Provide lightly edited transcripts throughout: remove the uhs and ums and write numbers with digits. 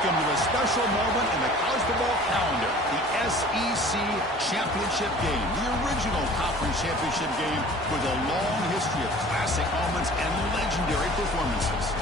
Welcome to a special moment in the college football calendar, the SEC Championship game, the original conference championship game with a long history of classic moments and legendary performances.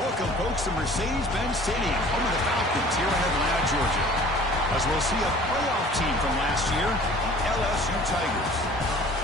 Welcome, folks, to Mercedes-Benz Stadium, home of the Falcons here in Atlanta, Georgia, as we'll see a playoff team from last year, the LSU Tigers,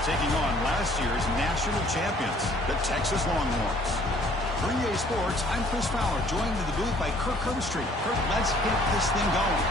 taking on last year's national champions, the Texas Longhorns. For EA Sports, I'm Chris Fowler, joined in the booth by Kirk Herbstreit. Kirk, let's get this thing going.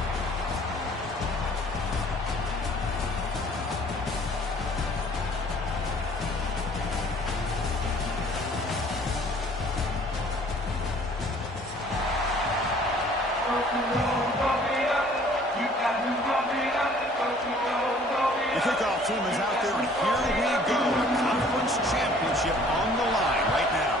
The kickoff team is out there, and here we go. A conference championship on the line right now.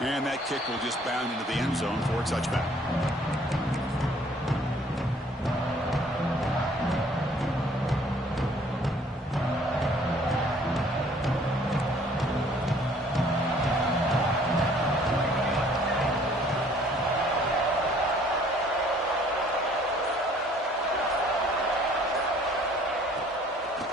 And that kick will just bound into the end zone for a touchback.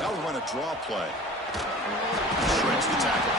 Now we run a draw play. Shreds the tackle.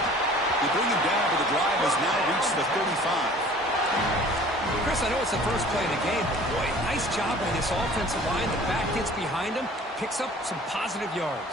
They bring him down, but the drive has now reached the 35. Chris, I know it's the first play of the game, but boy, nice job by this offensive line. The back gets behind him, picks up some positive yards.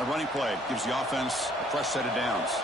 A running play gives the offense a fresh set of downs.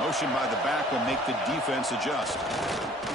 Motion by the back will make the defense adjust.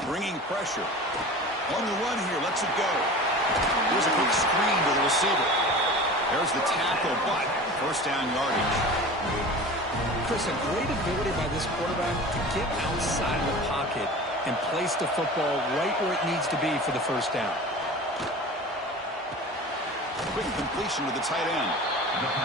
Bringing pressure. On the run here, lets it go. Here's a quick screen to the receiver. There's the tackle, but first down yardage. Chris, a great ability by this quarterback to get outside of the pocket and place the football right where it needs to be for the first down. Quick completion to the tight end.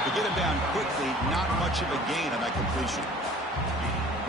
To get him down quickly, not much of a gain on that completion.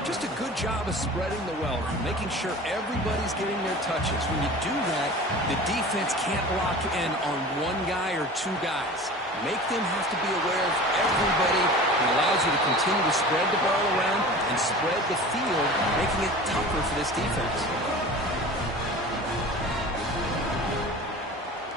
Just a good job of spreading the wealth, making sure everybody's getting their touches. When you do that, the defense can't lock in on one guy or two guys. Make them have to be aware of everybody. It allows you to continue to spread the ball around and spread the field, making it tougher for this defense.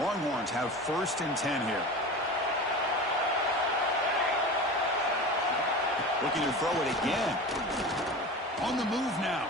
Longhorns have 1st and 10 here. Looking to throw it again. On the move now.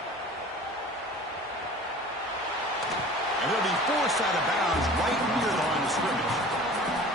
And he'll be forced out of bounds right near the line of scrimmage.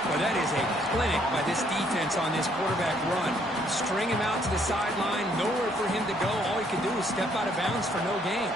Well, that is a clinic by this defense on this quarterback run. String him out to the sideline, nowhere for him to go. All he can do is step out of bounds for no gain.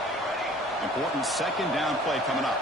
Important second down play coming up.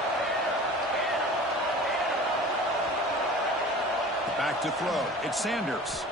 Back to throw. It's Sanders.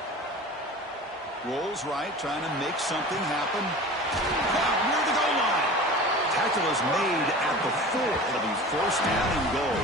Rolls right, trying to make something happen. Caught near the goal line. Tackle is made at the 4. It'll be first down and goal.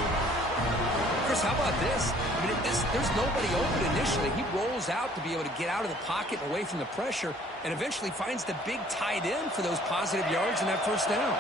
Chris, how about this? I mean, there's nobody open initially. He rolls out to be able to get out of the pocket and away from the pressure and eventually finds the big tight end for those positive yards in that first down.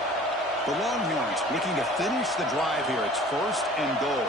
The Longhorns looking to finish the drive here. It's first and goal.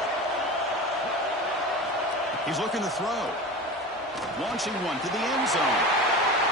He's looking to throw. Launching one to the end zone.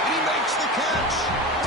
He makes the catch.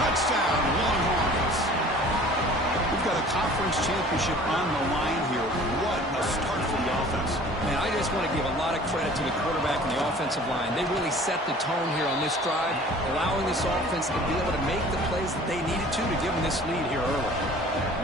Touchdown, Longhorns. We've got a conference championship on the line here. What a start for the offense. Man, I just want to give a lot of credit to the quarterback and the offensive line. They really set the tone here on this drive, allowing this offense to be able to make the plays that they needed to give them this lead here early.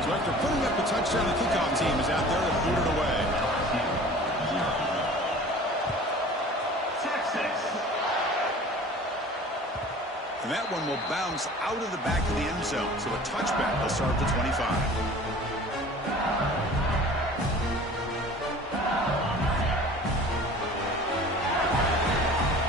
So after putting up the touchdown, the kickoff team is out there to boot it away. And that one will bounce out of the back of the end zone. So a touchback will start at the 25.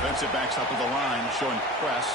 Defensive backs up to the line, showing press.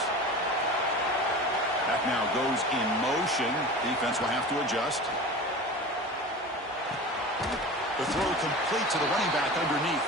Back now goes in motion. Defense will have to adjust. The throw complete to the running back underneath.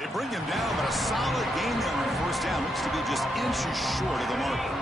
They bring him down, but a solid game there on first down. Looks to be just inches short of the marker.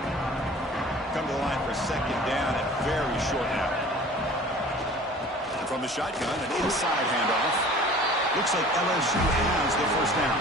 Come to the line for second down and very short now. And from the shotgun, an inside handoff. Looks like LSU has the first down.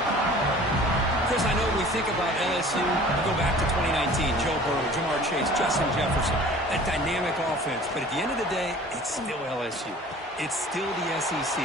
Chris, I know we think about LSU, we go back to 2019, Joe Burrow, Jamar Chase, Justin Jefferson, that dynamic offense. But at the end of the day, it's still LSU. It's still the SEC.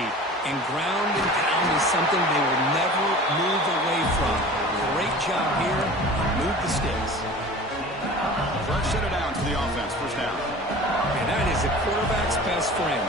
And ground and pound is something they will never move away from. Great job here. Move the sticks. First set it down for the offense. First down. And that is a quarterback's best friend.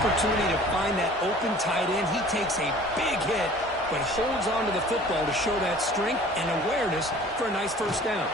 Opportunity to find that open tight end. He takes a big hit, but holds on to the football to show that strength and awareness for a nice first down.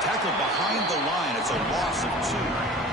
Tackled behind the line. It's a loss of 2.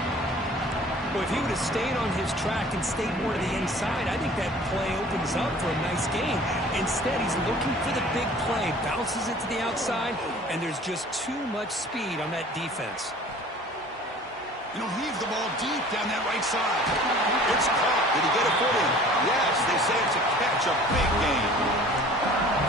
Well, if he would have stayed on his track and stayed more to the inside, I think that play opens up for a nice game. Instead, he's looking for the big play, bounces it to the outside, and there's just too much speed on that defense. And he'll heave the ball deep down that right side. It's caught. Did he get a foot in? Yes, they say it's a catch, a big game.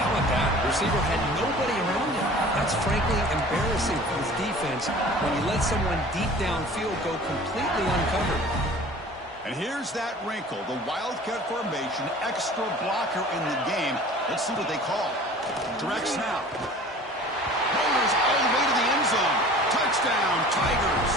How about that? The receiver had nobody around him. That's frankly embarrassing for his defense when you let someone deep downfield go completely uncovered. And here's that wrinkle, the wildcat formation, extra blocker in the game. Let's see what they call. Direct snap. Motors all the way to the end zone. Touchdown, Tigers.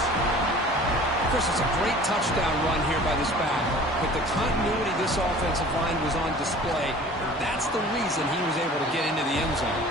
Chris, it's a great touchdown run here by this back. But the continuity this offensive line was on display. That's the reason he was able to get into the end zone.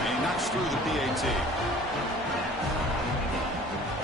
And he knocks through the PAT.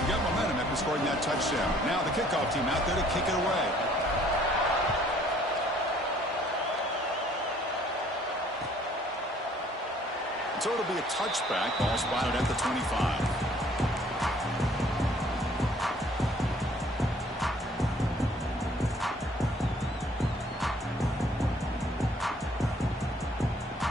He got momentum after scoring that touchdown. Now the kickoff team out there to kick it away. So it'll be a touchback. Ball spotted at the 25.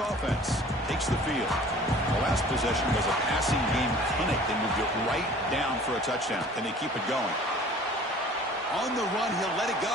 Offense takes the field. The last possession was a passing game clinic. They moved it right down for a touchdown. Can they keep it going? On the run, he'll let it go.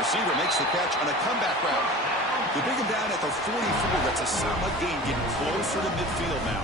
Receiver makes the catch on a comeback route. They bring him down at the 44. That's a solid gain, getting closer to midfield now.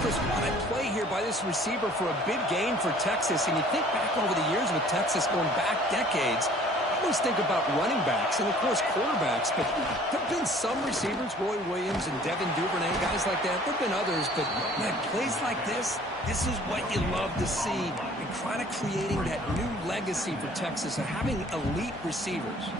Chris, what a play here by this receiver for a big gain for Texas. And you think back over the years with Texas going back decades, I always think about running backs and, of course, quarterbacks, but there have been some receivers, Roy Williams and Devin Duvernay, guys like that. There have been others, but man, plays like this is what you love to see, and kind of creating that new legacy for Texas of having elite receivers.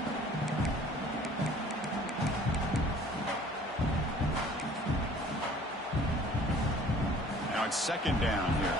Now it's second down here.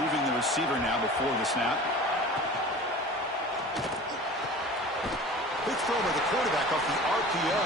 Moving the receiver now before the snap. Quick throw by the quarterback off the RPO.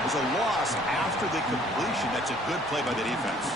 There's a loss after the completion. That's a good play by the defense.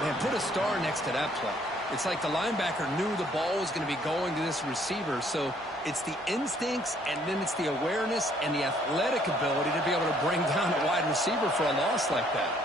Man, put a star next to that play. It's like the linebacker knew the ball was going to be going to this receiver, so it's the instincts and then it's the awareness and the athletic ability to be able to bring down a wide receiver for a loss like that.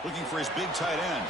Looking for his big tight end.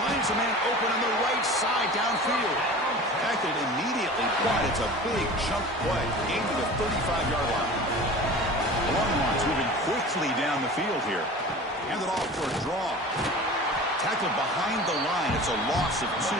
Finds a man open on the right side downfield. Tackled immediately, but it's a big jump play. Gain to the 35-yard line. The long one's moving quickly down the field here. Handed off for a draw. Tackled behind the line. It's a loss of 2.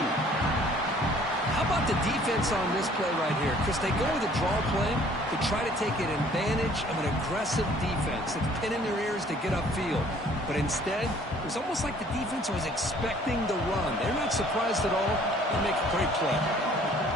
How about the defense on this play right here? Because they go with a draw play to try to take an advantage of an aggressive defense. It's pinning their ears to get upfield. But instead, it was almost like the defense was expecting the run. They're not surprised at all. They make a great play.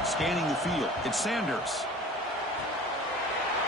Scanning the field. It's Sanders.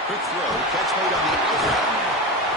Quick throw. Catch made on the outside.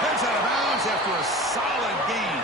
Heads out of bounds after a solid gain.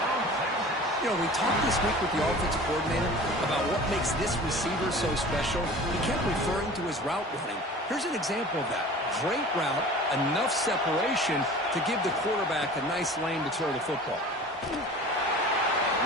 You know, we talked this week with the offensive coordinator about what makes this receiver so special. He kept referring to his route running. Here's an example of that. Great route, enough separation to give the quarterback a nice lane to throw the football.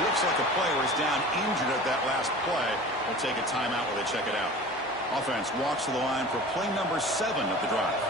Looks like a player is down injured at that last play. We'll take a timeout while they check it out. Offense walks to the line for play number 7 of the drive.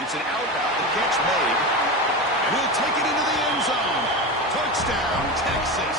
It's an out route. The catch made. Will take it into the end zone. Touchdown, Texas.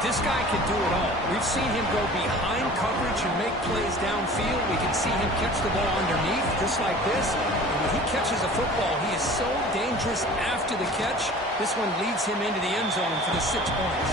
This guy can do it all. We've seen him go behind coverage and make plays downfield. We can see him catch the ball underneath, just like this. And when he catches a football, he is so dangerous after the catch. This one leads him into the end zone for the 6 points.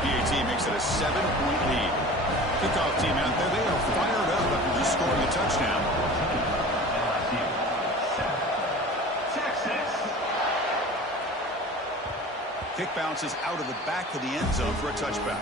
PAT makes it a 7-point lead. Kickoff team out there, they are fired up after just scoring a touchdown. Kick bounces out of the back of the end zone for a touchback.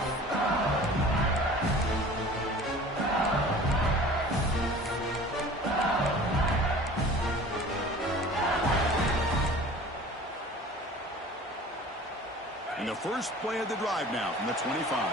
And the first play of the drive now from the 25.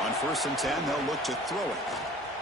On 1st and 10, they'll look to throw it.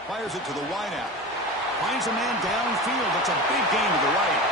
Fires it to the wideout. Finds a man downfield. That's a big gain to the right.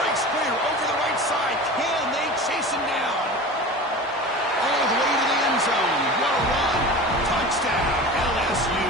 Breaks clear over the right side. Can they chase him down? All the way to the end zone. What a run. Touchdown, LSU.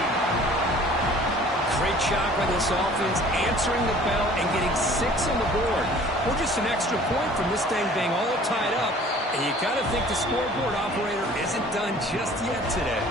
Great job by this offense, answering the bell and getting 6 on the board. We're just an extra point from this thing being all tied up. And you got to think the scoreboard operator isn't done just yet today.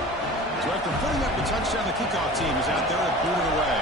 So after putting up the touchdown, the kickoff team is out there to boot it away.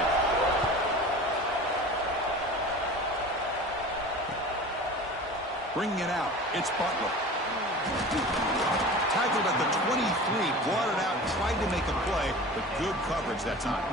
Bringing it out, it's Butler. Tackled at the 23, brought it out, tried to make a play, but good coverage that time.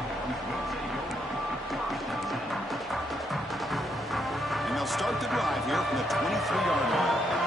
And they'll start the drive here from the 23-yard line.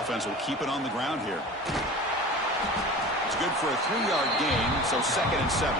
Offense will keep it on the ground here. It's good for a 3-yard gain, so 2nd and 7.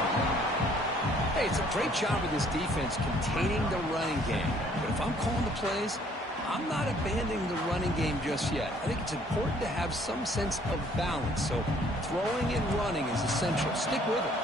Hey, it's a great job of this defense containing the running game. But if I'm calling the plays, I'm not abandoning the running game just yet. I think it's important to have some sense of balance. So throwing and running is essential. Stick with it.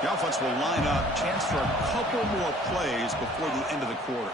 The offense will line up. Chance for a couple more plays before the end of the quarter.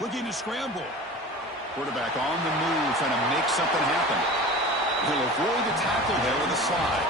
Looking to scramble. Quarterback on the move, trying to make something happen. He'll avoid the tackle there with a slide.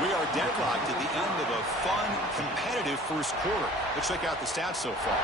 We are deadlocked at the end of a fun, competitive first quarter. Let's check out the stats so far.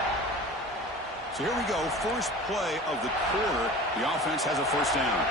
So here we go. First play of the quarter. The offense has a first down.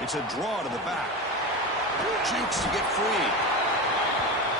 It's a draw to the back. Jukes to get free.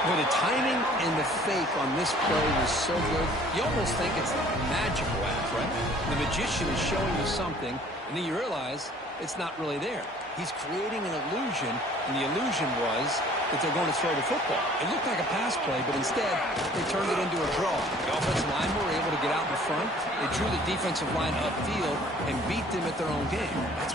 Well, the timing and the fake on this play was so good, you almost think it's a magical act, right? The magician is showing you something, and then you realize it's not really there. He's creating an illusion, and the illusion was that they're going to throw the football. It looked like a pass play, but instead, they turned it into a draw. The offensive line were able to get out in front. They drew the defensive line upfield and beat them at their own game. That's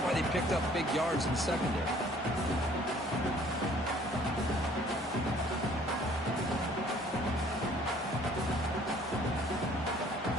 why they picked up big yards in the secondary.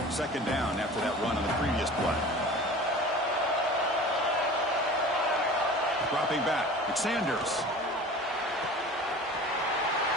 Second down after that run on the previous play. Dropping back, it's Sanders.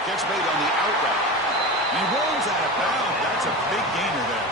Catch made on the out route. He rolls out of bounds. That's a big gainer there.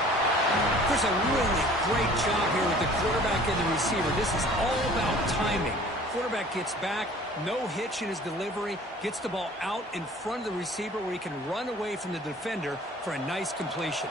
There's a really great job here with the quarterback and the receiver. This is all about timing. Quarterback gets back, no hitch in his delivery, gets the ball out in front of the receiver where he can run away from the defender for a nice completion.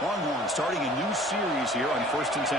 Longhorn starting a new series here on 1st and 10.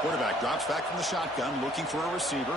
Quarterback drops back from the shotgun, looking for a receiver.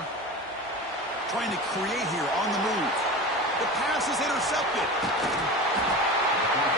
Trying to create here on the move. The pass is intercepted.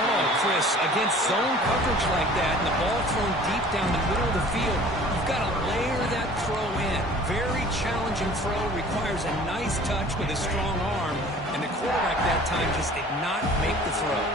Oh, Chris, against zone coverage like that and the ball thrown deep down the middle of the field, you've got to layer that throw in. Very challenging throw, requires a nice touch with a strong arm, and the quarterback that time just did not make the throw.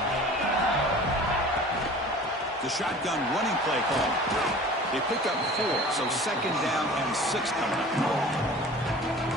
The shotgun running play call. They pick up 4, so 2nd down and 6 coming up.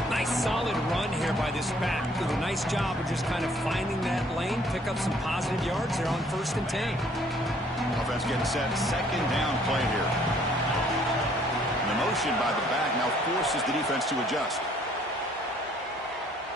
Nice solid run here by this back. Did a nice job of just kind of finding that lane, pick up some positive yards there on 1st and 10. Offense getting set, 2nd down play here. And the motion by the back now forces the defense to adjust.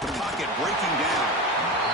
The pocket breaking down.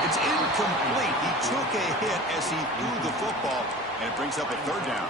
It's incomplete. He took a hit as he threw the football, and it brings up a third down.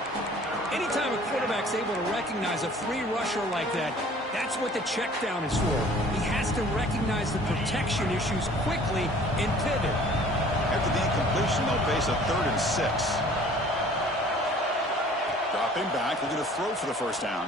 Anytime a quarterback's able to recognize a free rusher like that, that's what the check down is for. He has to recognize the protection issues quickly and pivot. After the incompletion, they'll face a 3rd and 6. Dropping back, looking to throw for the first down.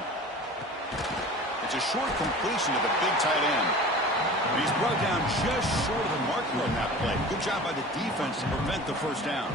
It's a short completion to the big tight end. And he's brought down just short of the marker on that play. Good job by the defense to prevent the first down.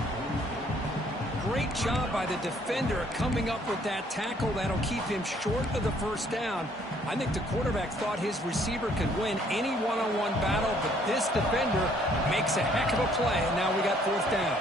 Great job by the defender coming up with that tackle. That'll keep him short of the first down. I think the quarterback thought his receiver could win any one-on-one battle, but this defender makes a heck of a play, and now we got 4th down.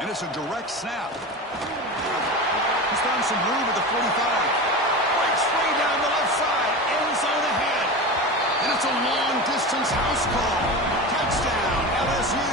And it's a direct snap. He's found some room at the 45. Breaks free down the left side. End zone ahead. And it's a long-distance house call. Touchdown, LSU.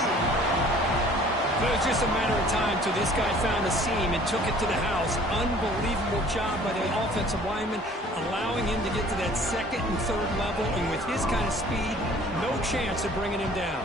But it was just a matter of time till this guy found a seam and took it to the house. Unbelievable job by the offensive lineman, allowing him to get to that 2nd and 3rd level. And with his kind of speed, no chance of bringing him down.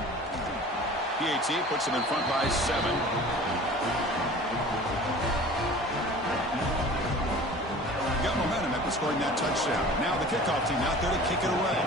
PAT puts him in front by 7. Got momentum after scoring that touchdown. Now the kickoff team out there to kick it away.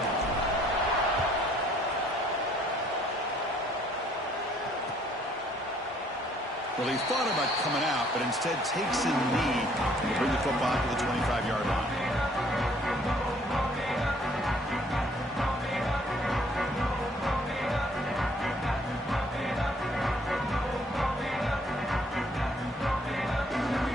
Well, he thought about coming out, but instead takes a knee to bring the football to the 25-yard line.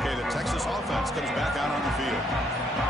Okay, the Texas offense comes back out on the field.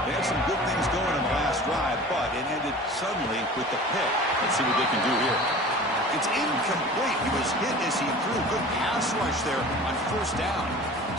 They had some good things going in the last drive, but it ended suddenly with the pick. Let's see what they can do here. It's incomplete. He was hit as he threw. Good pass rush there on 1st down.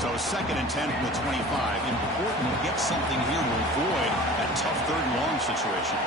So 2nd and 10 from the 25. Important to get something here to avoid that tough 3rd and long situation.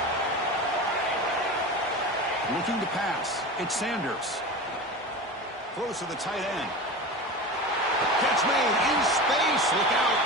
Looking to pass. It's Sanders. Throws to the tight end. Catch made in space. Look out.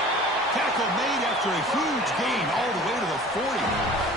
Tackle made after a huge gain all the way to the 40.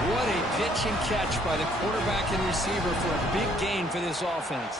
What a pitch and catch by the quarterback and receiver for a big gain for this offense.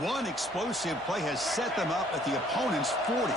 One explosive play has set them up at the opponent's 40.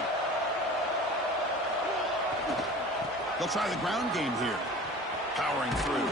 They'll try the ground game here. Powering through.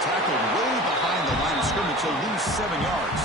Tackled way behind the line of scrimmage. He'll lose 7 yards.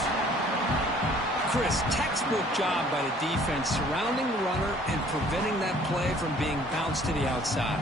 Chris, textbook job by the defense surrounding the runner and preventing that play from being bounced to the outside.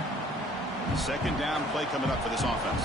2nd down play coming up for this offense.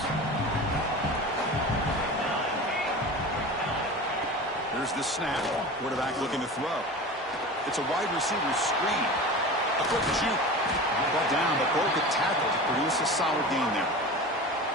Here's the snap. Quarterback looking to throw. It's a wide receiver screen. A quick shoot. Brought down, but broke a tackle to produce a solid gain there.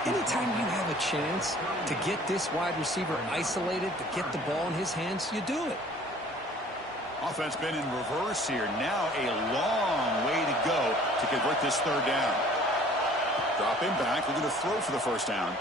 Anytime you have a chance to get this wide receiver isolated, to get the ball in his hands, you do it. Offense been in reverse here. Now a long way to go to convert this 3rd down. Dropping back, looking to throw for the first down.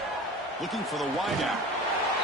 Looking for the wide out.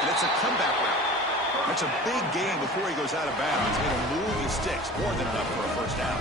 And it's a comeback route. That's a big gain before he goes out of bounds. It'll move the sticks. More than enough for a first down.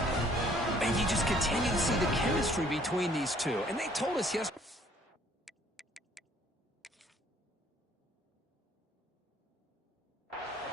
And you just continue to see the chemistry between these two. And they told us yesterday.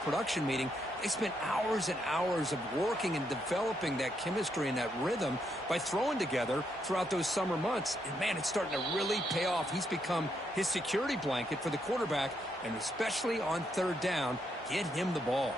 Production meeting, they spent hours and hours of working and developing that chemistry and that rhythm by throwing together throughout those summer months. And, man, it's starting to really pay off. He's become his security blanket for the quarterback, and especially on 3rd down, get him the ball.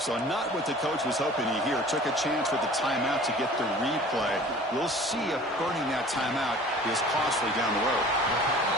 So not what the coach was hoping to hear. Took a chance with the timeout to get the replay. We'll see if burning that timeout is costly down the road.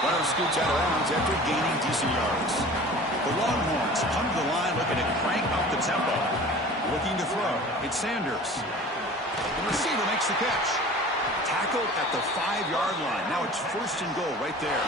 Runner scoots out of bounds after gaining decent yards. The Longhorns come to the line looking to crank up the tempo. Looking to throw. It's Sanders. The receiver makes the catch. Tackled at the 5-yard line. Now it's 1st and goal right there.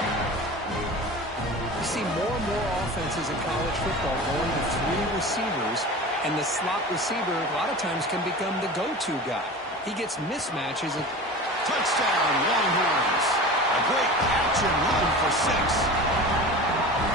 You see more and more offenses in college football going to 3 receivers, and the slot receiver a lot of times can become the go-to guy. He gets mismatches. And touchdown, Longhorns. A great catch and run for 6.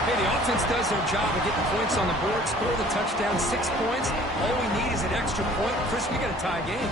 Hey, the offense does their job of getting points on the board, score the touchdown, 6 points. All we need is an extra point. Chris, we got a tie game.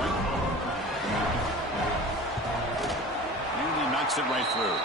point. And he knocks it right through.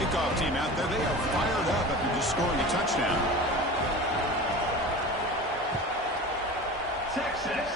Kickoff team out there. They are fired up after just scoring a touchdown. Texas.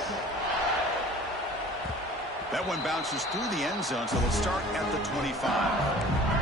That one bounces through the end zone, so they'll start at the 25.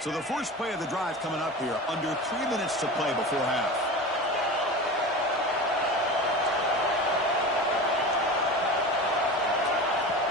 So the first play of the drive coming up here, under 3 minutes to play before half.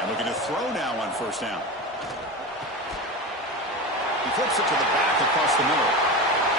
And looking to throw now on first down. He flips it to the back across the middle.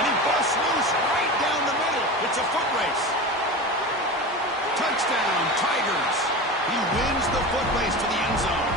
And he busts loose right down the middle. It's a foot race. Touchdown, Tigers. He wins the foot race to the end zone.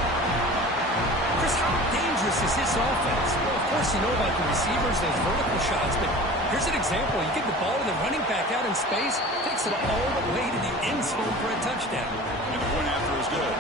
Chris, how dangerous is this offense? Well, of course, you know about the receivers, those vertical shots, but here's an example. You get the ball to the running back out in space, takes it all the way to the end zone for a touchdown. And the point after is good.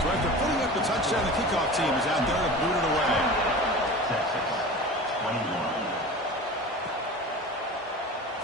So after putting up the touchdown, the kickoff team is out there to boot it away. Texas, 21.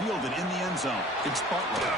Fielded in the end zone. It's Butler.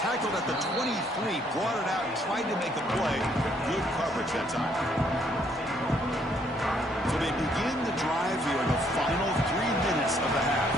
Tackled at the 23, brought it out, and tried to make a play. Good coverage that time. So they begin the drive here in the final 3 minutes of the half.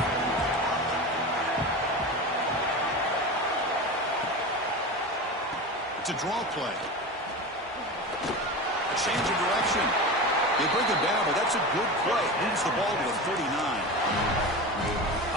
It's a draw play. A change of direction. They bring it down, but that's a good play. Moves the ball to the 39.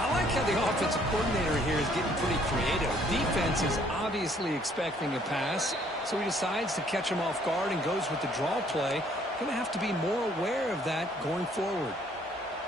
I like how the offensive coordinator here is getting pretty creative. Defense is obviously expecting a pass, so he decides to catch him off guard and goes with the draw play. Going to have to be more aware of that going forward.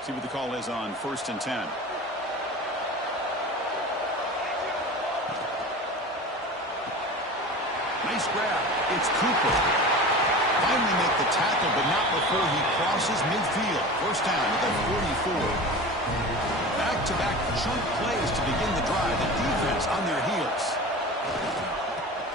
See what the call is on 1st and 10. Nice grab. It's Cooper. Finally make the tackle, but not before he crosses midfield. First down at the 44. Back-to-back chunk plays to begin the drive. The defense on their heels.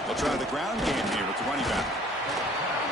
They'll try the ground game here with the running back.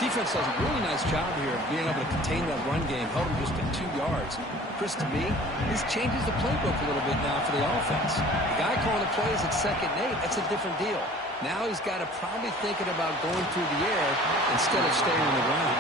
Defense does a really nice job here of being able to contain that run game, held him just at 2 yards. Chris, to me, this changes the playbook a little bit now for the offense. The guy calling the plays at 2nd and 8, that's a different deal. Now he's got to probably thinking about going through the air instead of staying on the ground.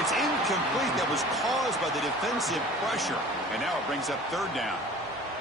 It's incomplete. That was caused by the defensive pressure. And now it brings up 3rd down.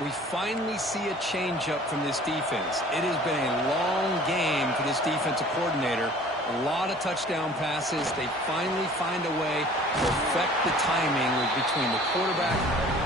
We finally see a change-up from this defense. It has been a long game for this defensive coordinator. A lot of touchdown passes. They finally find a way to affect the timing between the quarterback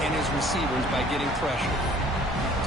and his receivers by getting pressure.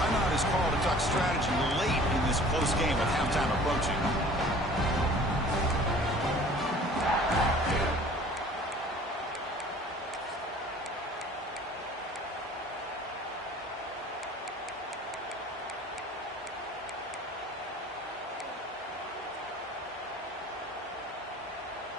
Timeout is called. A duck strategy late in this close game with halftime approaching.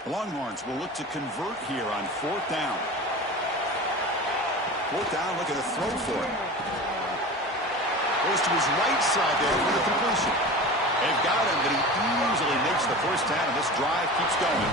The Longhorns will look to convert here on 4th down. 4th down, look at the throw for it. Goes to his right side there for the completion. They've got him, but he easily makes the first down, and this drive keeps going.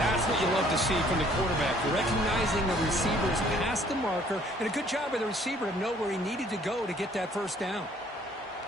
That's what you love to see from the quarterback, recognizing the receiver's past the marker, and a good job by the receiver to know where he needed to go to get that first down.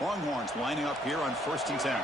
Longhorns lining up here on 1st and 10.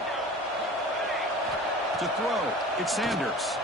To throw, it's Sanders.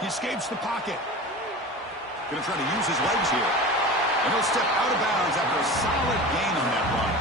He escapes the pocket. Going to try to use his legs here. And he'll step out of bounds after a solid gain on that run.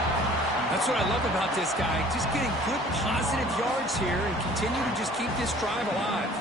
That's what I love about this guy. Just getting good positive yards here and continue to just keep this drive alive.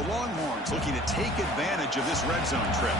The Longhorns looking to take advantage of this red zone trip.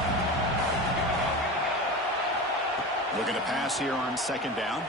Looking to pass here on 2nd down.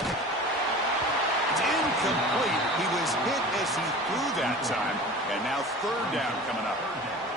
It's incomplete. He was hit as he threw that time. And now 3rd down coming up.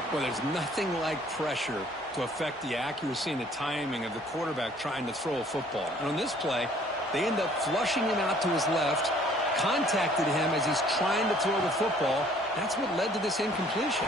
Well, there's nothing like pressure to affect the accuracy and the timing of the quarterback trying to throw a football. And on this play, they end up flushing him out to his left, contacted him as he's trying to throw the football. That's what led to this incompletion.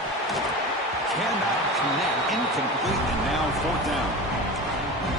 Cannot connect. Incomplete, and now 4th down.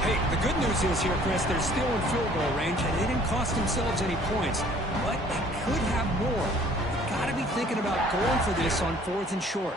Hey, the good news is here, Chris, they're still in field goal range, and they didn't cost themselves any points. But they could have more. You've got to be thinking about going for this on 4th and short.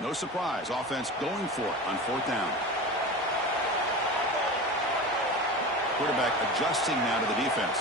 No surprise, offense going for it on 4th down. Quarterback adjusting now to the defense.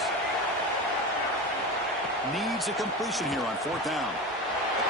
Needs a completion here on 4th down.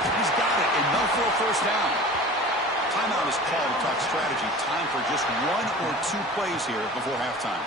He's got it, enough for a first down. Timeout is called to talk strategy. Time for just 1 or 2 plays here before halftime.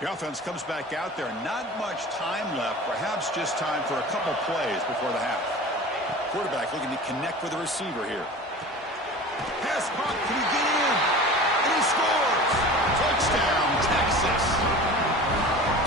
The offense comes back out there. Not much time left. Perhaps just time for a couple plays before the half. Quarterback looking to connect with the receiver here. Pass caught. Can he get in? And he scores. Touchdown, Texas.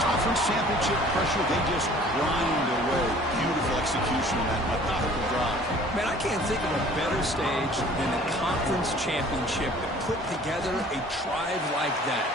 Conference championship pressure. They just grind away. Beautiful execution on that methodical drive. Man, I can't think of a better stage than the conference championship to put together a drive like that.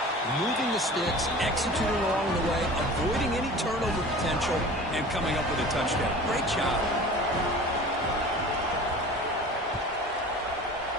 Moving the sticks, executing along the way, avoiding any turnover potential, and coming up with a touchdown. Great job.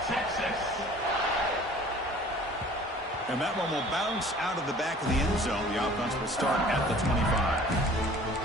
Texas. And that one will bounce out of the back of the end zone. The offense will start at the 25.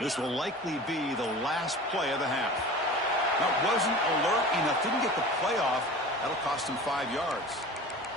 This will likely be the last play of the half. That wasn't alert enough. Didn't get the play off. That'll cost him 5 yards.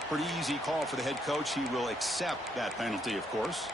Pretty easy call for the head coach. He will accept that penalty, of course.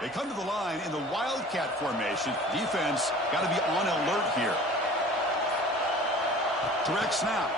They come to the line in the Wildcat formation. Defense got to be on alert here. Direct snap.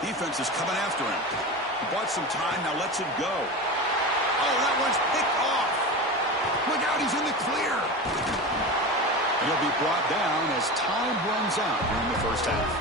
Defense is coming after him. He bought some time, now lets it go. Oh, that one's picked off. Look out, he's in the clear. He'll be brought down as time runs out during the first half.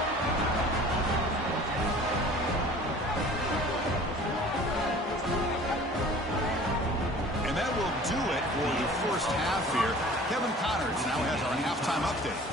Do it for the first half here. Kevin Connors now has our halftime update.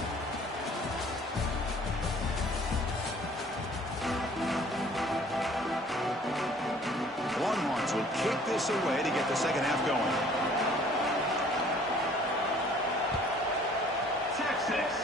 Longhorns will kick this away to get the second half going. Texas.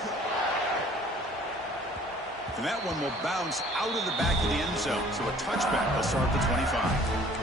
And that one will bounce out of the back of the end zone. So a touchback will start at the 25.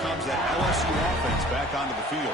Comes that LSU offense back onto the field.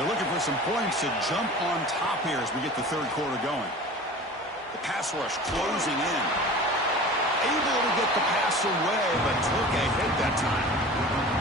They're looking for some points to jump on top here as we get the third quarter going. The pass rush closing in. Able to get the pass away, but took a hit that time.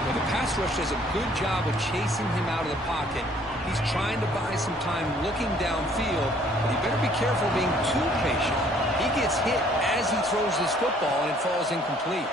Well, the pass rush does a good job of chasing him out of the pocket. He's trying to buy some time looking downfield, but he better be careful being too patient. He gets hit as he throws his football, and it falls incomplete.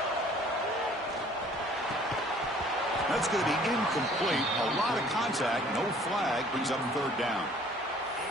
That's going to be incomplete. A lot of contact. No flag. Brings up third down.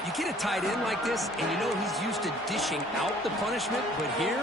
You get a tight end like this, and you know he's used to dishing out the punishment, but here,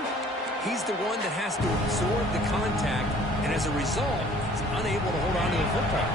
he's the one that has to absorb the contact, and as a result, he's unable to hold on to the football.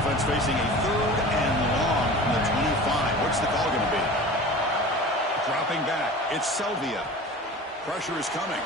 Offense facing a third and long from the 25. What's the call going to be? Dropping back. It's Selvia. Pressure is coming.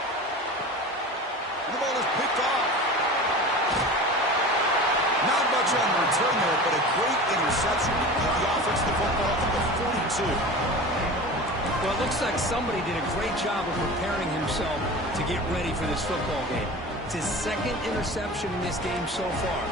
And the ball is picked off. Not much on the return there, but a great interception to give the offense the football at the 42. Well, it looks like somebody did a great job of preparing himself to get ready for this football game. It's his second interception in this game so far.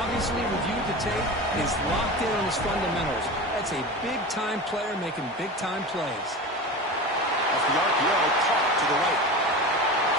Obviously, reviewed the tape, is locked in on his fundamentals. That's a big-time player making big-time plays. Off the RPO, caught to the right.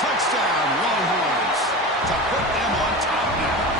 Touchdown, Longhorns, to put them on top now.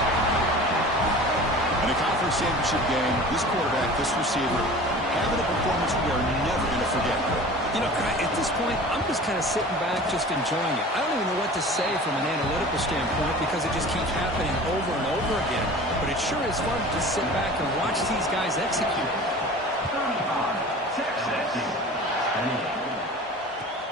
In a conference championship game, this quarterback, this receiver, having a performance we are never going to forget. You know, at this point, I'm just kind of sitting back, just enjoying it. I don't even know what to say from an analytical standpoint because it just keeps happening over and over again. But it sure is fun to just sit back and watch these guys execute.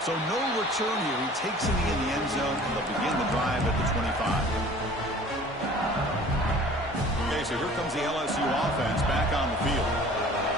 So no return here. He takes it in the end zone, and they'll begin the drive at the 25. Okay, so here comes the LSU offense back on the field.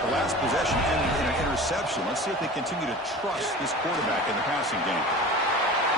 The last possession ended in an interception. Let's see if they continue to trust this quarterback in the passing game.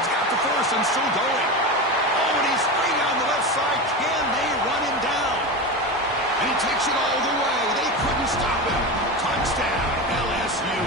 He's got the first and still going. Oh, and he's free down the left side. Can they run him down? And he takes it all the way. They couldn't stop him. Touchdown, LSU.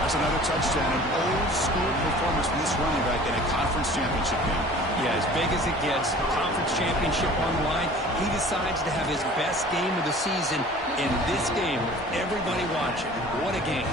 That's another touchdown, an old-school performance from this running back in a conference championship game. Yeah, as big as it gets, conference championship on the line, he decides to have his best game of the season in this game with everybody watching. What a game.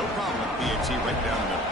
No problem with BAT right down the middle.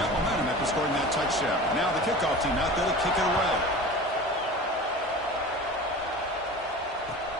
Got momentum after scoring that touchdown. Now the kickoff team out there to kick it away.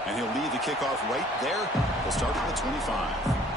And he'll lead the kickoff right there. He'll start at the 25.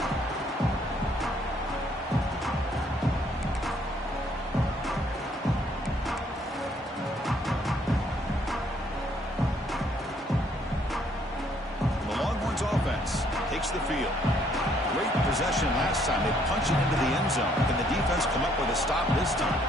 The field. Great possession last time. They punch it into the end zone. Can the defense come up with a stop this time?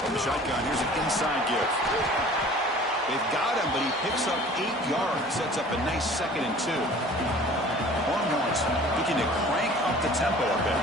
From the shotgun, here's an inside give. They've got him, but he picks up 8 yards. Sets up a nice 2nd and 2. Longhorns looking to crank up the tempo a bit.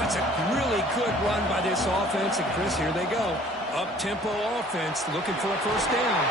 That's a really good run by this offense. And Chris, here they go. Up-tempo offense looking for a first down.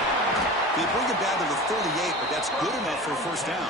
They bring it down to the 38, but that's good enough for a first down.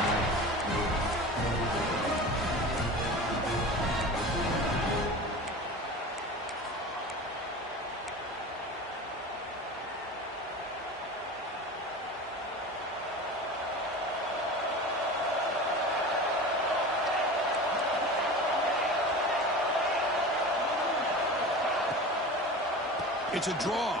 It's a draw.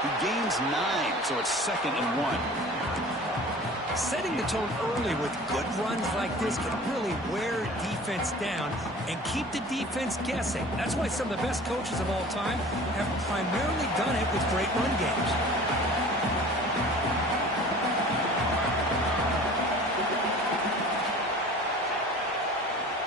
He gains 9, so it's 2nd and 1. Setting the tone early with good runs like this can really wear defense down and keep the defense guessing. That's why some of the best coaches of all time have primarily done it with great run games.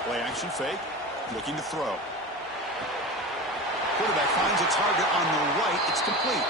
Play action fake, looking to throw. Quarterback finds a target on the right. It's complete.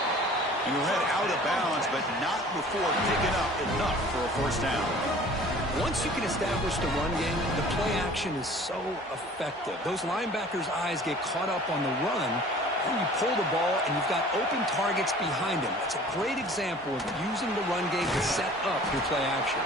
And he'll head out of bounds, but not before picking up enough for a first down. Once you can establish the run game, the play action is so effective. Those linebackers' eyes get caught up on the run, and you pull the ball, and you've got open targets behind him. That's a great example of using the run game to set up your play action.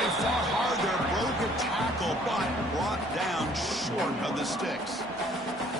They fought hard there, broke a tackle, but brought down short of the sticks.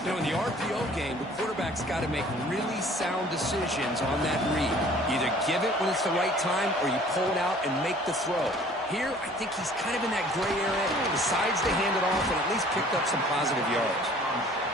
You know, in the RPO game, the quarterback's got to make really sound decisions on that read. Either give it when it's the right time, or you pull it out and make the throw. Here, I think he's kind of in that gray area, decides to hand it off, and at least picked up some positive yards.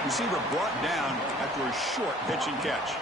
Receiver brought down after a short pitch and catch.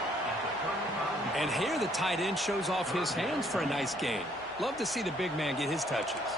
And here the tight end shows off his hands for a nice gain. Love to see the big man get his touches.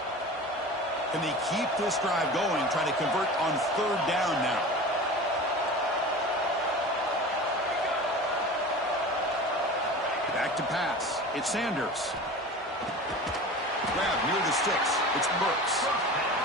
Can they keep this drive going, trying to convert on 3rd down now? Back to pass. It's Sanders. Grab near the sticks. It's Burks.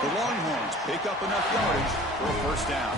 The Longhorns pick up enough yardage for a first down.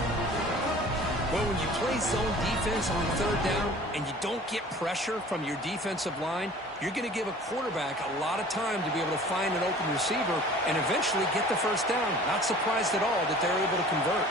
Well, when you play zone defense on 3rd down and you don't get pressure from your defensive line, you're going to give a quarterback a lot of time to be able to find an open receiver and eventually get the first down. Not surprised at all that they're able to convert.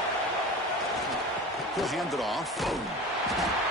He'll hand it off.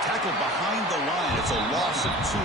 Tackled behind the line. It's a loss of 2.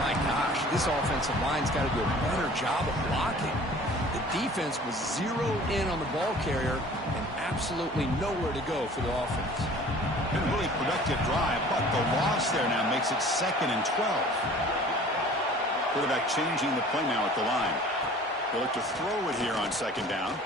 My gosh, this offensive line's got to do a better job of blocking. The defense was zeroed in on the ball carrier and absolutely nowhere to go for the offense. Been a really productive drive, but the loss there now makes it 2nd and 12. Quarterback changing the play now at the line. They'll look to throw it here on 2nd down.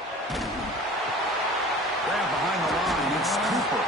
Grab behind the line. It's Cooper.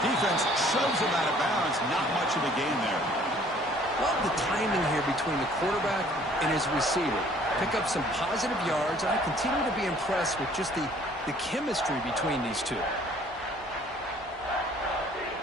Defense shoves him out of bounds. Not much of a gain there. Love the timing here between the quarterback and his receiver. Pick up some positive yards, and I continue to be impressed with just the chemistry between these two.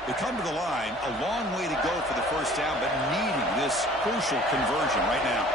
They come to the line, a long way to go for the first down, but needing this crucial conversion right now.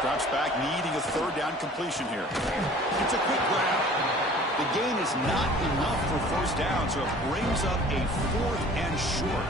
Drops back, needing a third down completion here. It's a quick grab. The gain is not enough for first down, so it brings up a 4th and short.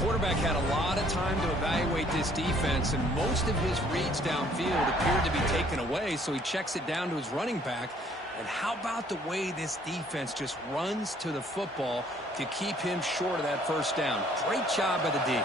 Quarterback had a lot of time to evaluate this defense, and most of his reads downfield appeared to be taken away, so he checks it down to his running back. And how about the way this defense just runs to the football to keep him short of that first down? Great job by the D.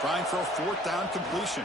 Trying for a 4th down completion.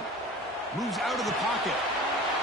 Moves out of the pocket.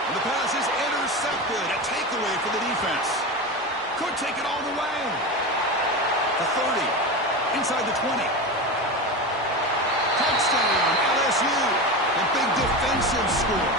And the pass is intercepted. A takeaway for the defense. Could take it all the way. The 30. Inside the 20. Touchdown, LSU. A big defensive score.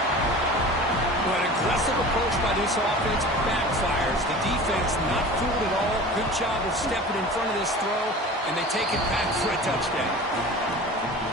Well, an aggressive approach by this offense backfires. The defense not fooled at all. Good job of stepping in front of this throw, and they take it back for a touchdown.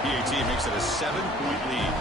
PAT makes it a 7-point lead.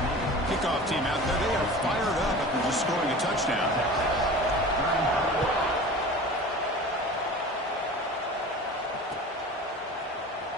Kickoff team out there, they are fired up after just scoring a touchdown.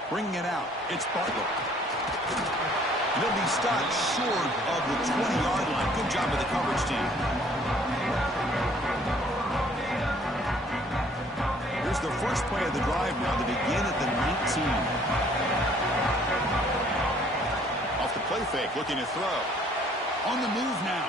Bringing it out, it's Butler. He'll be stopped short of the 20-yard line. Good job of the coverage team. Here's the first play of the drive now to begin at the 19. Off the play fake, looking to throw. On the move now.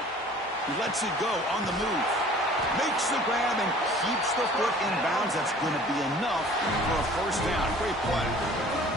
He lets it go on the move. Makes the grab and keeps the foot in bounds. That's going to be enough for a first down. Great play.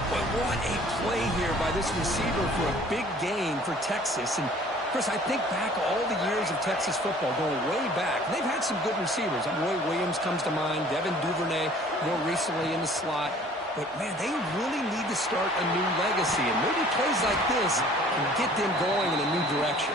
But what a play here by this receiver for a big gain for Texas. And, Chris, I think back all the years of Texas football, going way back. They've had some good receivers. Roy Williams comes to mind, Devin Duvernay more recently in the slot. But, man, they really need to start a new legacy. And maybe plays like this can get them going in a new direction.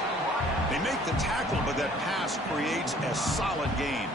They make the tackle, but that pass creates a solid gain.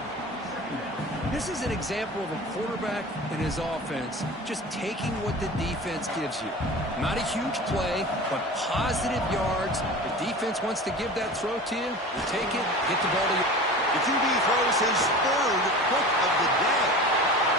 This is an example of a quarterback and his offense just taking what the defense gives you. Not a huge play, but positive yards. The defense wants to give that throw to you. You take it, get the ball to you. The QB throws his 3rd hook of the day.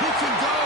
He can go.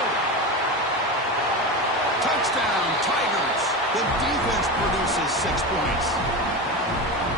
Touchdown, Tigers. The defense produces 6 points.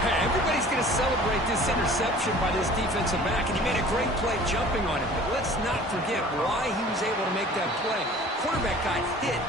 Hey, everybody's going to celebrate this interception by this defensive back, and he made a great play jumping on it. But let's not forget why he was able to make that play. Quarterback got hit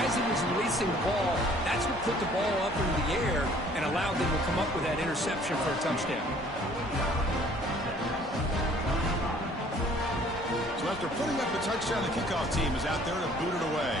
as he was releasing the ball. That's what put the ball up into the air and allowed them to come up with that interception for a touchdown. So after putting up the touchdown, the kickoff team is out there to boot it away.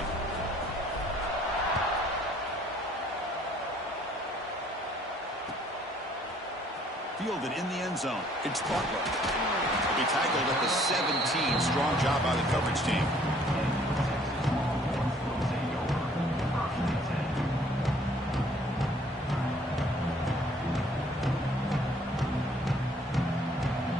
Fielded in the end zone. It's Butler. He'll be tackled at the 17. Strong job by the coverage team.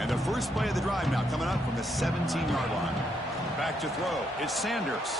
And the first play of the drive now coming up from the 17-yard line. Back to throw. It's Sanders.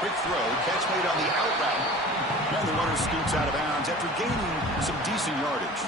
Quick throw. Catch made on the out route. And the runner scoots out of bounds after gaining some decent yardage.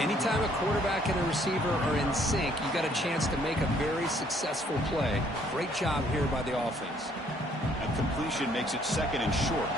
Anytime a quarterback and a receiver are in sync, you got a chance to make a very successful play. Great job here by the offense. And completion makes it 2nd and short.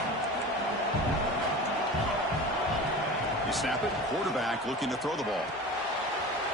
You snap it. Quarterback looking to throw the ball.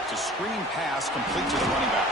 It's a screen pass complete to the running back.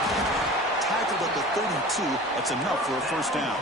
Tackled at the 32. That's enough for a first down.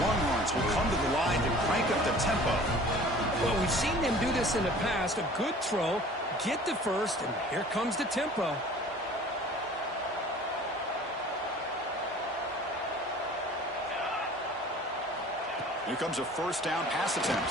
Longhorns will come to the line to crank up the tempo. Well, we've seen them do this in the past. A good throw, get the first, and here comes the tempo. Here comes a first down pass attempt.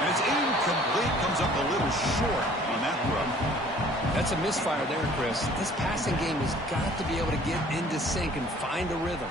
And it's incomplete. Comes up a little short on that throw. That's a misfire there, Chris. This passing game has got to be able to get into sync and find a rhythm.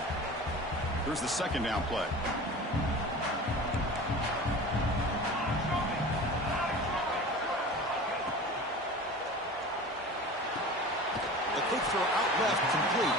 Here's the 2nd down play. The quick throw out left, complete.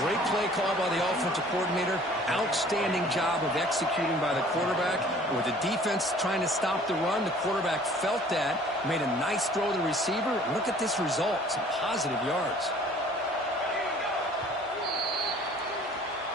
Great play call by the offensive coordinator. Outstanding job of executing by the quarterback. With the defense trying to stop the run, the quarterback felt that, made a nice throw to the receiver. Look at this result, some positive yards.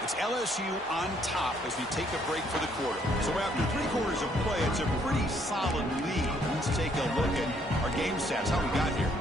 It's LSU on top as we take a break for the quarter. So after 3 quarters of play, it's a pretty solid lead. Let's take a look at our game stats, how we got here.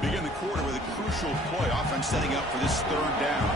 We begin the quarter with a crucial play. Offense setting up for this 3rd down.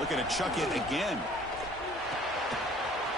Looking to chuck it again.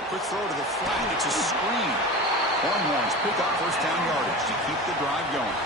Quick throw to the flat. It's a screen. Longhorns pick up 1st down yardage to keep the drive going.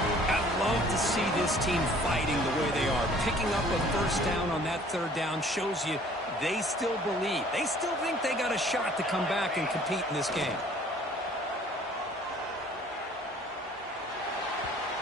I love to see this team fighting the way they are. Picking up a 1st down on that 3rd down shows you they still believe. They still think they got a shot to come back and compete in this game.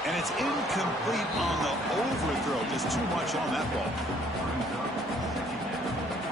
And it's incomplete on the overthrow. Just too much on that ball.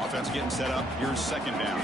Offense getting set up. Here's 2nd down.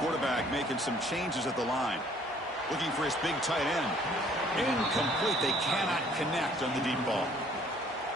Quarterback making some changes at the line. Looking for his big tight end. Incomplete. They cannot connect on the deep ball.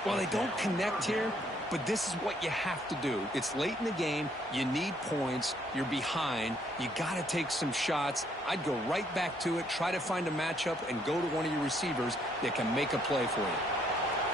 Well, they don't connect here, but this is what you have to do. It's late in the game. You need points. You're behind. You got to take some shots. I'd go right back to it, try to find a matchup, and go to one of your receivers that can make a play for you.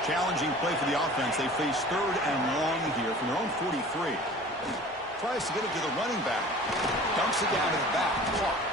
Challenging play for the offense. They face 3rd and long here from their own 43. Tries to get it to the running back. Dumps it down to the back. Caught.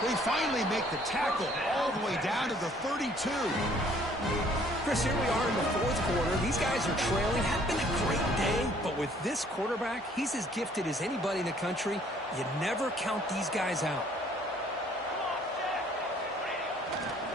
They finally make the tackle all the way down to the 32. Chris, here we are in the 4th quarter. These guys are trailing. Had been a great day, but with this quarterback, he's as gifted as anybody in the country. You never count these guys out.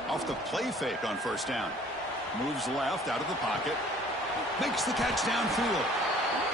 Off the play fake on 1st down. Moves left out of the pocket. Makes the catch downfield.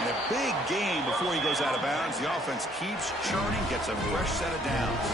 And a big gain before he goes out of bounds. The offense keeps churning, gets a fresh set of downs.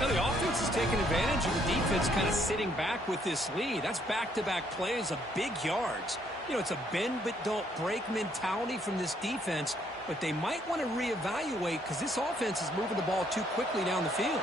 Now the offense is taking advantage of the defense kind of sitting back with this lead. That's back-to-back plays of big yards. You know, it's a bend but don't break mentality from this defense, but they might want to reevaluate because this offense is moving the ball too quickly down the field.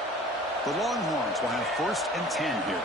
The Longhorns will have 1st and 10 here.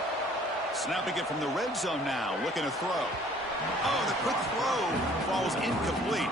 Snapping it from the red zone now, looking to throw. Oh, the quick throw falls incomplete.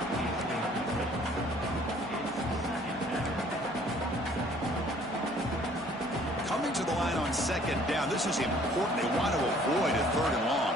Coming to the line on 2nd down. This is important. They want to avoid a 3rd and long.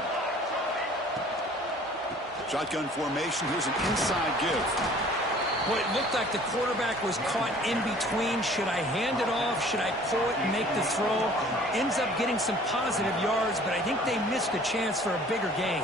Shotgun formation. Here's an inside give. Well, it looked like the quarterback was caught in between. Should I hand it off? Should I pull it and make the throw? Ends up getting some positive yards, but I think they missed a chance for a bigger gain.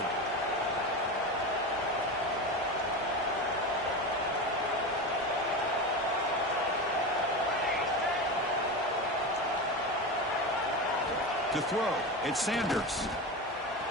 To throw, it's Sanders.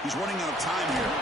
He's running out of time here.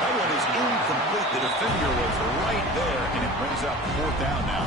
That one is incomplete. The defender was right there, and it brings up 4th down now.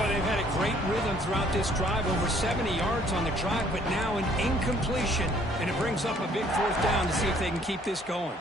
Well, they've had a great rhythm throughout this drive, over 70 yards on the drive, but now an incompletion, and it brings up a big 4th down to see if they can keep this going.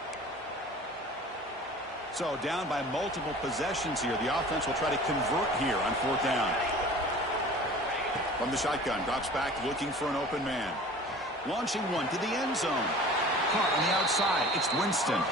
So down by multiple possessions here. The offense will try to convert here on 4th down. From the shotgun, drops back looking for an open man. Launching one to the end zone. Caught on the outside. It's Winston.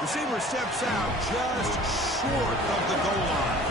Receiver steps out just short of the goal line.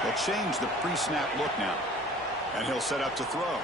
They'll change the pre-snap look now. And he'll set up to throw.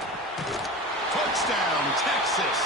Touchdown, Texas.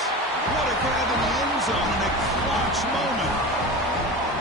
What a grab in the end zone in a clutch moment.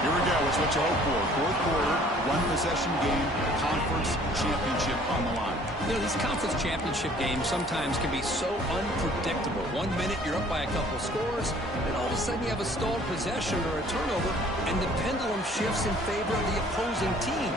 Here we go. It's what you hope for. 4th quarter, 1-possession game, conference championship on the line. You know, these conference championship games sometimes can be so unpredictable. 1 minute you're up by a couple scores, and all of a sudden you have a stalled possession or a turnover, and the pendulum shifts in favor of the opposing team.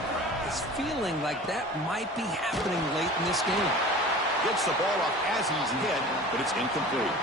It's feeling like that might be happening late in this game. Gets the ball off as he's hit, but it's incomplete.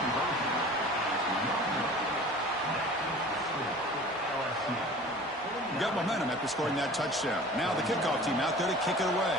Got momentum after scoring that touchdown. Now the kickoff team out there to kick it away.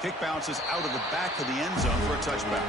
Kick bounces out of the back of the end zone for a touchback.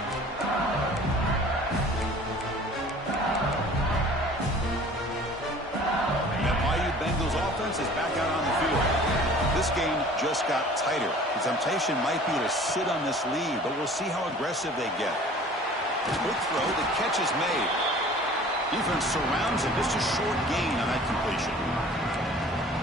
just got tighter. The temptation might be to sit on this lead, but we'll see how aggressive they get. Quick throw, the catch is made. Defense surrounds him. Just a short gain on that completion.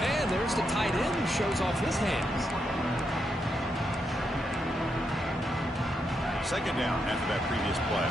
And there's the tight end who shows off his hands. Second down after that previous play.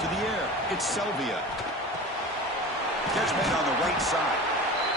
To the air, it's Selvia. Catch made on the right side.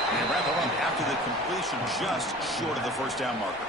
And wrap it up after the completion, just short of the first down marker.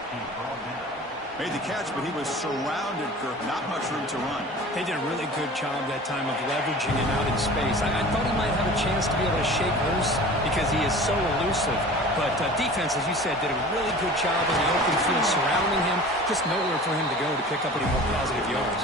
Made the catch, but he was surrounded, Kirk. Not much room to run. They did a really good job that time of leveraging him out in space. I thought he might have a chance to be able to shake loose because he is so elusive. But defense, as you said, did a really good job in the open field surrounding him. Just nowhere for him to go to pick up any more positive yards.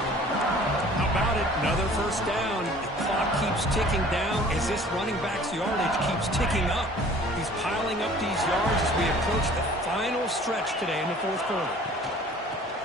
How about it? Another first down. The clock keeps ticking down as this running back's yardage keeps ticking up. He's piling up these yards as we approach the final stretch today in the fourth quarter.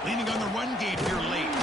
Leaning on the run game here late.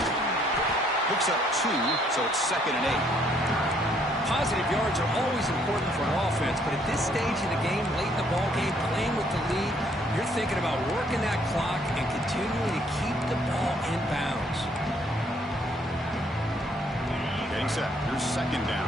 Picks up 2, so it's 2nd and 8. Positive yards are always important for an offense, but at this stage of the game, late in the ball game, playing with the lead, you're thinking about working that clock and continuing to keep the ball in bounds. Getting set. Here's 2nd down.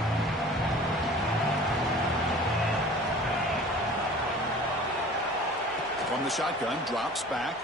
From the shotgun, drops back.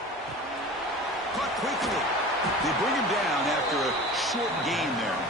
Caught quickly. They bring him down after a short gain there.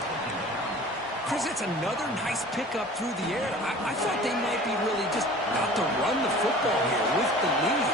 Chris, it's another nice pickup through the air. I thought they might be really just out to run the football here with the lead.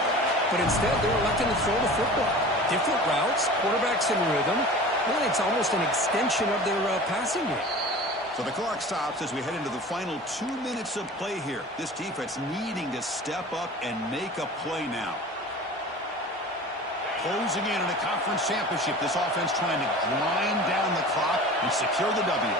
But instead, they're electing to throw the football. Different routes, quarterbacks in rhythm. Really, it's almost an extension of their passing game. So the clock stops as we head into the final 2 minutes of play here. This defense needing to step up and make a play now. Closing in a conference championship, this offense trying to grind down the clock and secure the W.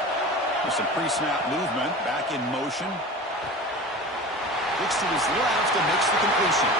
With some pre-snap movement, back in motion. Looks to his left and makes the completion.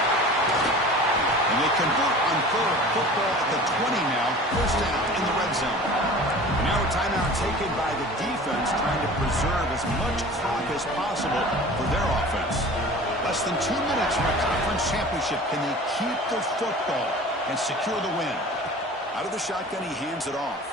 And they convert on third football at the 20 now, first down in the red zone. And now a timeout taken by the defense, trying to preserve as much clock as possible for their offense. Less than 2 minutes from a conference championship. Can they keep the football and secure the win? Out of the shotgun, he hands it off.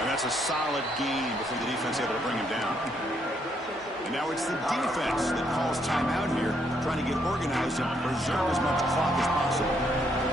And that's a solid gain before the defense able to bring him down. And now it's the defense that calls timeout here, trying to get organized and preserve as much clock as possible.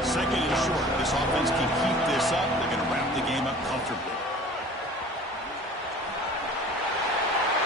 2nd and short. This offense can keep this up. They're going to wrap the game up comfortably.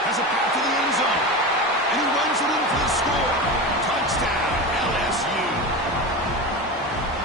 Has a pass to the end zone. And he runs it in for the score. Touchdown, LSU.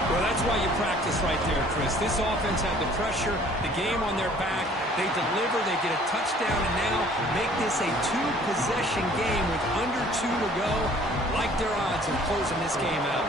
Well, that's why you practice right there, Chris. This offense had the pressure, the game on their back. They deliver, they get a touchdown, and now make this a 2-possession game with under 2 to go. Like their odds in closing this game out.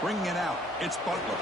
Bringing it out, it's Butler.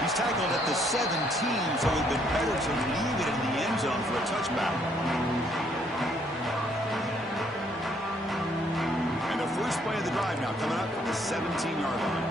He's tackled at the 17, so it would have been better to leave it in the end zone for a touchback. First play of the drive now, coming up from the 17-yard line.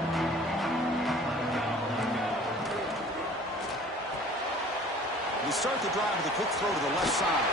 They start the drive with a quick throw to the left side.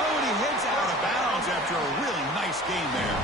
Oh, and he heads out of bounds after a really nice gain there.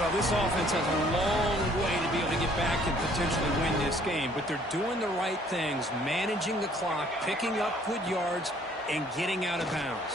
Well, this offense has a long way to be able to get back and potentially win this game, but they're doing the right things, managing the clock, picking up good yards, and getting out of bounds.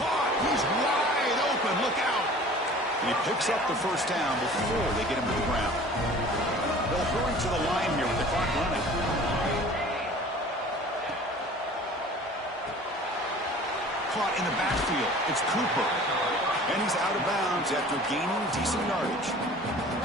Caught! He's wide open. Look out! And he picks up the first down before they get him to the ground. They'll hurry to the line here with the clock running. Caught in the backfield. It's Cooper. And he's out of bounds after gaining decent yardage.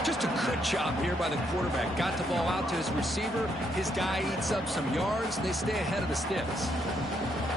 Just a good job here by the quarterback. Got the ball out to his receiver. His guy eats up some yards, and they stay ahead of the sticks.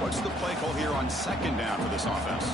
What's the play call here on 2nd down for this offense?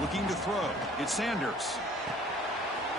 Looking to throw. It's Sanders.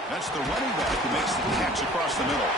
That's the running back who makes the catch across the middle.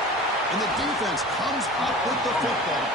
And the defense comes up with the football.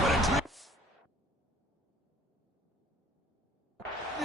But a dream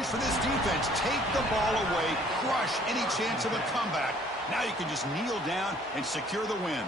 for this defense. Take the ball away. Crush any chance of a comeback. Now you can just kneel down and secure the win.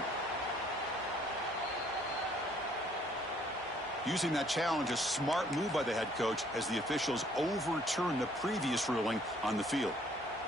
Using that challenge, a smart move by the head coach as the officials overturn the previous ruling on the field.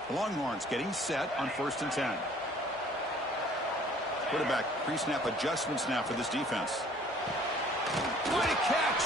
The Longhorns getting set on 1st and 10. Quarterback pre-snap adjustments now for this defense. What a catch!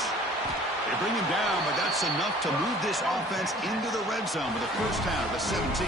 They bring him down, but that's enough to move this offense into the red zone with a first down at the 17.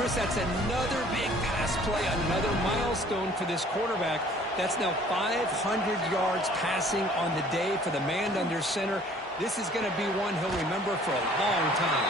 Chris, that's another big pass play, another milestone for this quarterback. That's now 500 yards passing on the day for the man under center. This is going to be one he'll remember for a long time.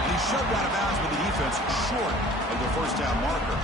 And he's shoved out of bounds with the defense short of the first down marker.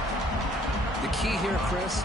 The key here, Chris,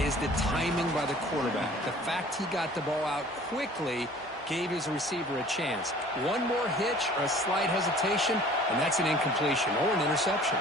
is the timing by the quarterback. The fact he got the ball out quickly gave his receiver a chance. One more hitch or a slight hesitation, and that's an incompletion or an interception.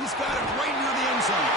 He's got it right near the end zone.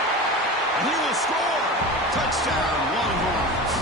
And he will score. Touchdown, Longhorns.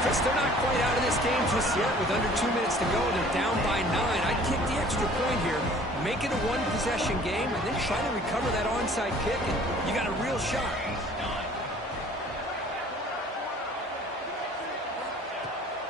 Chris, they're not quite out of this game just yet. With under 2 minutes to go, they're down by 9. I'd kick the extra point here, make it a one-possession game, and then try to recover that onside kick, and you got a real shot.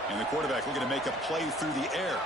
And the quarterback looking to make a play through the air.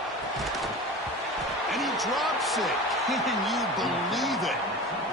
And he drops it. Can you believe it?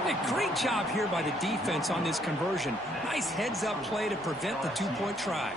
Hey, great job here by the defense on this conversion. Nice heads-up play to prevent the two-point try.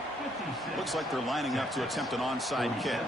Looks like they're lining up to attempt an onside kick.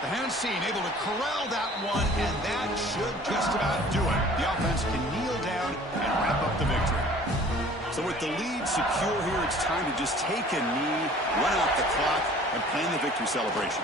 The hands seen, able to corral that one, and that should just about do it. The offense can kneel down and wrap up the victory. So with the lead secure here, it's time to just take a knee, run out the clock, and plan the victory celebration.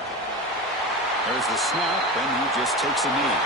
There's the snap, and he just takes a knee.